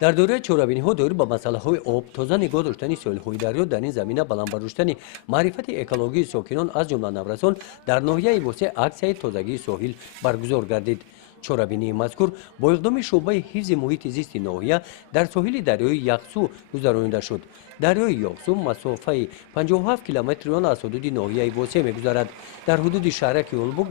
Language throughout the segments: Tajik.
дар дораи чорабиниҳо доир ба масъалаҳои об, тоза нигоҳ доштани соҳилҳои дарё, дар ин замина баландбардоштани маърифати экологии сокинон аз ҷумла наврасон дар ноҳияи восе аксияи тозагии соҳил баргузор гардид. чорабинии мазкур бо иқдоми шӯъбаи ҳифзи муҳити зисти ноҳия дар соҳили дарёи яқсу гузаронида шуд. дарёи ёқсу масофаи 57 километри он аз ҳудуди ноҳияи восе мегузарад. дар ҳудуди шаҳраки улбуг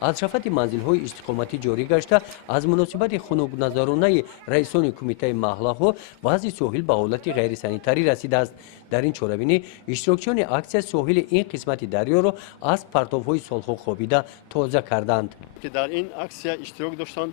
азшафати манзилҳои истиқоматӣ ҷорӣ гашта, аз муносибати хунукназаронаи раисони кумитаи маҳаллаҳо вазъи соҳил ба ҳолати ғайрисанитарӣ расидааст. дар ин чорабинӣ иштирокчиёни аксия соҳили ин қисмати дарёро аз партовҳои солҳо хобида тоза карданд. дар ин аксия иштирок доштанд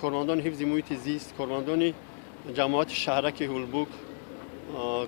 кормандони ҳифзи муҳити зист, кормандони ҷамоати шаҳраки улбуг,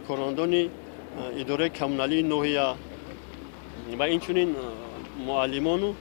кормандони идораи коммуналии ноҳия ва инчунин муаллимону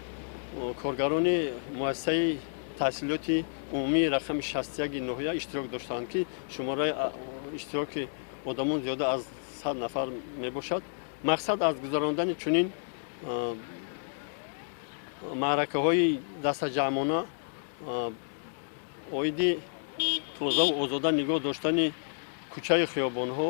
коргарони муассисаи таҳсилоти умумии рақами 61 ноҳия иштирок доштанд ки шумораи иштироки одамон зиёда аз 100 нафар мебошад. мақсад аз гузарондани чунин маъракаҳои дастаҷамона оиди тозаву озода нигоҳ доштани кӯчаи хиёбонҳо,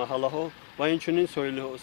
маҳаллаҳо ва инчунин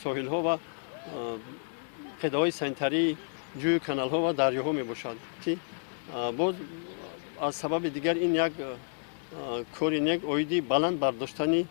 соҳилҳо ва қидаҳои санитарии ҷӯю каналҳо ва дарёҳо мебошад ки боз аз сабаби дигар ин як кори нек оиди баланд бардоштани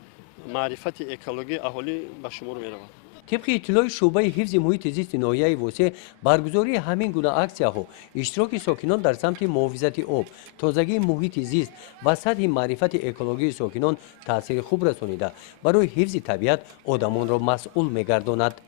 маърифати экологии аҳолӣ ба шумор меравад. طبق اطلاع شعبه حفظ محیط زیست ناحیه وسه برگزاری همین گونه اکسیاها اشتراک ساکنان در سمت محافظت آب، تازگی محیط زیست و سطح معرفت اکولوژی ساکنان تاثیر خوب رسانیده برای حفظ طبیعت آدمان را مسئول می‌گرداند.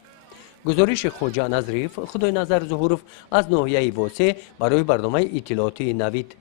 گزارش خواجه نظریف خدای نظر ظهورов از ناحیه وسه برای برنامه اطلاعاتی نوید